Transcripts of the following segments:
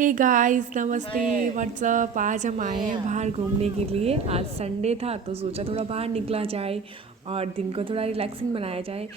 Hey guys, नमस्ते, WhatsApp. आज हम आए हैं बाहर घूमने के लिए। आज संडे था तो सोचा थोड़ा बाहर निकला जाए और दिन को थोड़ा रिलैक्सिंग बनाया जाए।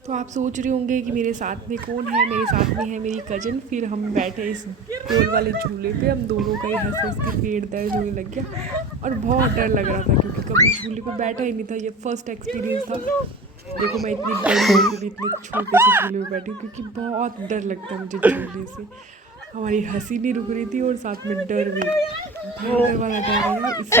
तो आप सोच रहे होंगे कि मेरे साथ में कौन है। मेरे साथ में है मेरी कज़न। फिर हम बैठे इस गोल वाले झूले पे। हम दोनों का ही हंस हंस के पेट दर्द होने लग गया और बहुत डर लग रहा था क्योंकि कभी झूले पे बैठा ही नहीं था। ये फर्स्ट एक्सपीरियंस था। देखो, मैं इतनी बड़ी होकर भी इतने छोटे से झूले पे बैठी हूँ क्योंकि बहुत डर लगता है मुझे झूलने से। हमारी हंसी नहीं रुक रही थी और साथ में डर भी, भयंकर वाला डर है। इसी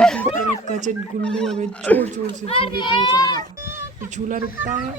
बीच मेरा कजन गुल्लू हमें जोर जोर से झूले दिए जा रहा था। फिर झूला रुकता है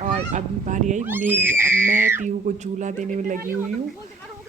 और अब बारी आई मेरी। अब मैं पीहू को झूला देने में लगी हुई हूँ।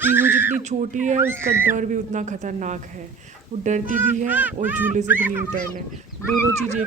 पीहू जितनी छोटी है उसका डर भी उतना खतरनाक है। वो डरती भी है और झूले से भी नहीं उतरना है। दोनों चीज़ें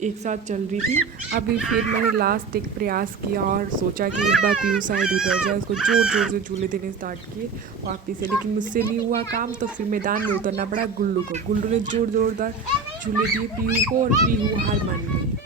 एक साथ चल रही थी। अभी फिर मैंने लास्ट एक प्रयास किया और सोचा कि एक बार पीहू साइड उतर जाए। उसको ज़ोर ज़ोर से झूले देने स्टार्ट किए वापस से, लेकिन मुझसे नहीं हुआ काम। तो फिर मैदान में उतरना पड़ा गुल्लू को। गुल्लू ने जोरदार झूले दिए पीहू को और पीहू हार मान गई।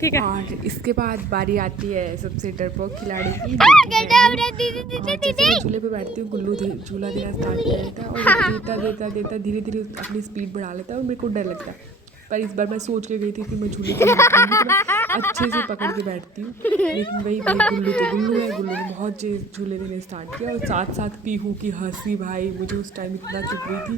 ठीक है। और इसके बाद बारी आती है सबसे डरपोक खिलाड़ी की। और जैसे मैं झूले पे बैठती हूँ गुल्लू झूला देना स्टार्ट कर देता है और देता धीरे धीरे अपनी स्पीड बढ़ा लेता है और मेरे को डर लगता है। पर इस बार मैं सोच के गई थी कि मैं झूले पे बैठूंगी तो मैं अच्छे से पकड़ के बैठती हूँ। लेकिन वही गुल्लू तो गुल्लू है। गुल्लू ने बहुत झूले देने स्टार्ट किया और साथ साथ पीहू की हंसी, भाई मुझे उस टाइम इतना चुभ रही थी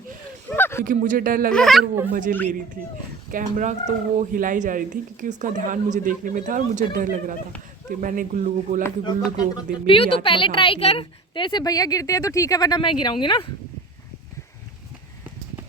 क्योंकि मुझे डर लग रहा था और वो मज़े ले रही थी। कैमरा तो वो हिलाई जा रही थी क्योंकि उसका ध्यान मुझे देखने में था और मुझे डर लग रहा था। फिर मैंने गुल्लू को बोला कि गुल्लू रोक दे, मेरी आत्मा पहले ट्राई कर। तेरे से भैया गिरते हैं तो ठीक है, वरना मैं गिराऊंगी ना।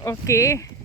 ओके,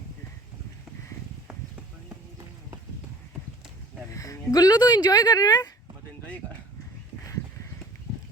गुल्लू तू एंजॉय कर रही है?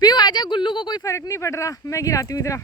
पीयू आजा, गुल्लू को कोई फर्क नहीं पड़ रहा। मैं गिराती हूँ इधर।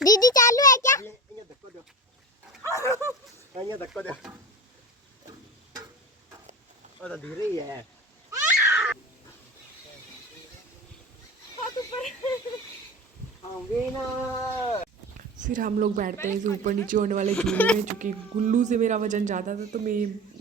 दीदी चालू है क्या? धीरे ही है। फिर हम लोग बैठते हैं इस ऊपर नीचे होने वाले झूले में। चूँकि गुल्लू से मेरा वजन ज़्यादा था तो मैं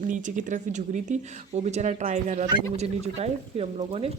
नीचे की तरफ ही झुक रही थी। वो बेचारा ट्राई कर रहा था कि मुझे नहीं झुकाए। फिर हम लोगों ने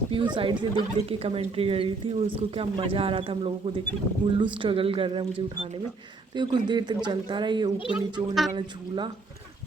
पीयू साइड से देख देख के कमेंट्री कर रही थी। उसको क्या मज़ा आ रहा था हम लोगों को देख के कि गुल्लू स्ट्रगल कर रहा है मुझे उठाने में। तो ये कुछ देर तक चलता रहा। ये ऊपर नीचे होने वाला झूला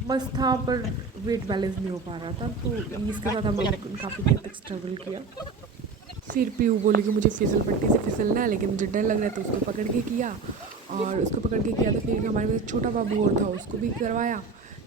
मस्त था पर वेट बैलेंस नहीं हो पा रहा था। तो इसके साथ हम लोग काफ़ी देर तक स्ट्रगल किया। फिर पीयू बोली कि मुझे फिसल पट्टी से फिसलना है, लेकिन मुझे डर लग रहा है तो उसको पकड़ के किया। और उसको पकड़ के किया तो फिर हमारे पास छोटा बाबू और था, उसको भी करवाया।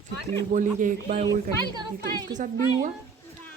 फिर पीयू बोली कि एक बार और करने की, तो उसके साथ भी हुआ।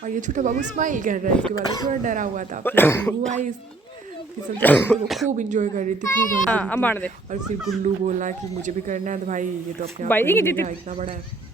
और ये छोटा बाबू स्माइल कर रहा है। इसके बाद वो थोड़ा डरा हुआ था। फिर पीयू आई फिसलते वो खूब इंजॉय कर रही थी, खूब हंस रही थी। और फिर गुल्लू बोला कि मुझे भी करना है। तो भाई ये तो अपने आप इतना बड़ा है।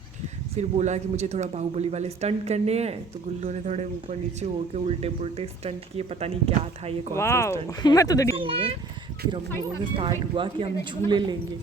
फिर बोला कि मुझे थोड़ा बाहुबली वाले स्टंट करने हैं। तो गुल्लू ने थोड़े ऊपर नीचे होके उल्टे पुल्टे स्टंट किए। पता नहीं क्या था ये, कौन सा स्टंट मैं तो नहीं है। फिर हम लोगों ने स्टार्ट हुआ कि हम झूले लेंगे।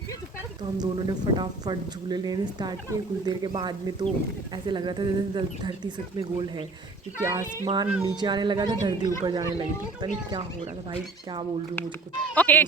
तो हम दोनों ने फटाफट झूले लेने स्टार्ट किए। कुछ देर के बाद में तो ऐसे लग रहा था जैसे धरती सच में गोल है, क्योंकि आसमान नीचे आने लगा था, धरती ऊपर जाने लगी थी। पता नहीं क्या हो रहा था भाई, क्या बोल रही हूँ मुझे कुछ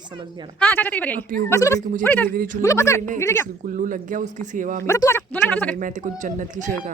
समझ नहीं आ रहा। पीयू बोल रही कि मुझे धीरे धीरे झूले नहीं लेने। फिर गुल्लू लग गया उसकी सेवा में। मैं तेरे को जन्नत की शेयर करा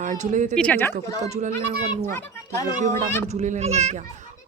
और झूले देते थे। उसका खुद का झूला लेना मन हुआ तो वो भी फटाफट झूले लेने लग गया।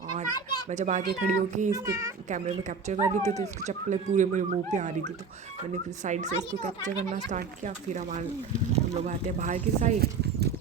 और मैं जब आगे खड़ी होकर इसके कैमरे में कैप्चर कर रही थी तो इसकी चप्पलें पूरे मेरे मुंह पे आ रही थी। तो मैंने फिर साइड से इसको कैप्चर करना स्टार्ट किया। फिर हम लोग आते हैं बाहर की साइड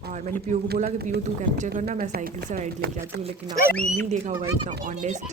और मैंने पीयू को बोला कि पीयू तू कैप्चर करना, मैं साइकिल से राइड लेके आती हूँ। लेकिन आपने नहीं देखा होगा इतना ऑनेस्ट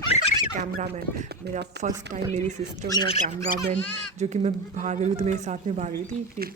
कैमरामैन। मेरा फर्स्ट टाइम मेरी सिस्टर मेरा कैमरामैन जो कि मैं भाग रही हूँ तो मेरे साथ में भाग रही थी। फिर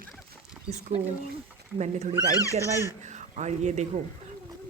इसको मैंने थोड़ी राइड करवाई और ये देखो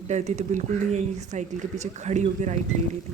डरती तो बिल्कुल नहीं है। ये साइकिल के पीछे खड़ी होकर राइड ले रही थी।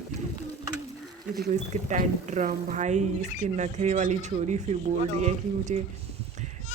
ये देखो इसके टैंट्रम, भाई इसके नखरे वाली छोरी। फिर बोल रही है कि मुझे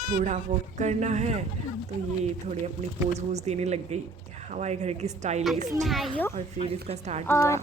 थोड़ा वॉक करना है तो ये थोड़ी अपनी पोज वोज देने लग गई, हमारे घर की स्टाइलिस्ट। और फिर इसका स्टार्ट हुआ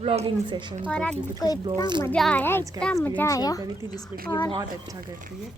ब्लॉगिंग सेशन। और आज तो को इतना मजा आया, इतना मजा आया करी थी जिसमें कि ये बहुत अच्छा करती है।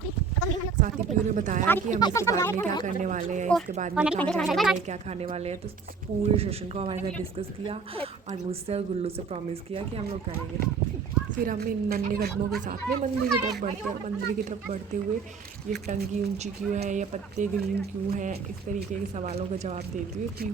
साथ ही पीयू ने बताया कि हम इसके बाद में क्या करने वाले हैं, इसके बाद में कहाँ जाने वाले हैं, क्या खाने वाले हैं। तो पूरे सेशन को हमारे साथ डिस्कस किया और मुझसे और गुल्लू से प्रॉमिस किया कि हम लोग करेंगे। फिर हमने नन्हे कदमों के साथ में मंदिर की तरफ बढ़ते और मंदिर की तरफ बढ़ते हुए ये टंगी ऊंची क्यों है, या पत्ते ग्रीन क्यों है, इस तरीके के सवालों का जवाब देते हुए पीहू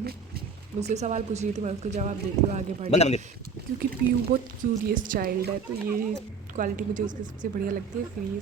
मुझसे सवाल पूछ रही थी, मैं उसको जवाब देती हुए आगे बढ़ी। क्योंकि पीयू बहुत क्यूरियस चाइल्ड है, तो ये क्वालिटी मुझे उसकी सबसे बढ़िया लगती है। फिर ये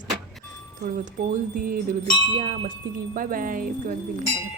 थोड़े बहुत पोज दिए, इधर उधर किया, मस्ती की, बाय बाय। इसके बाद दिन खत्म।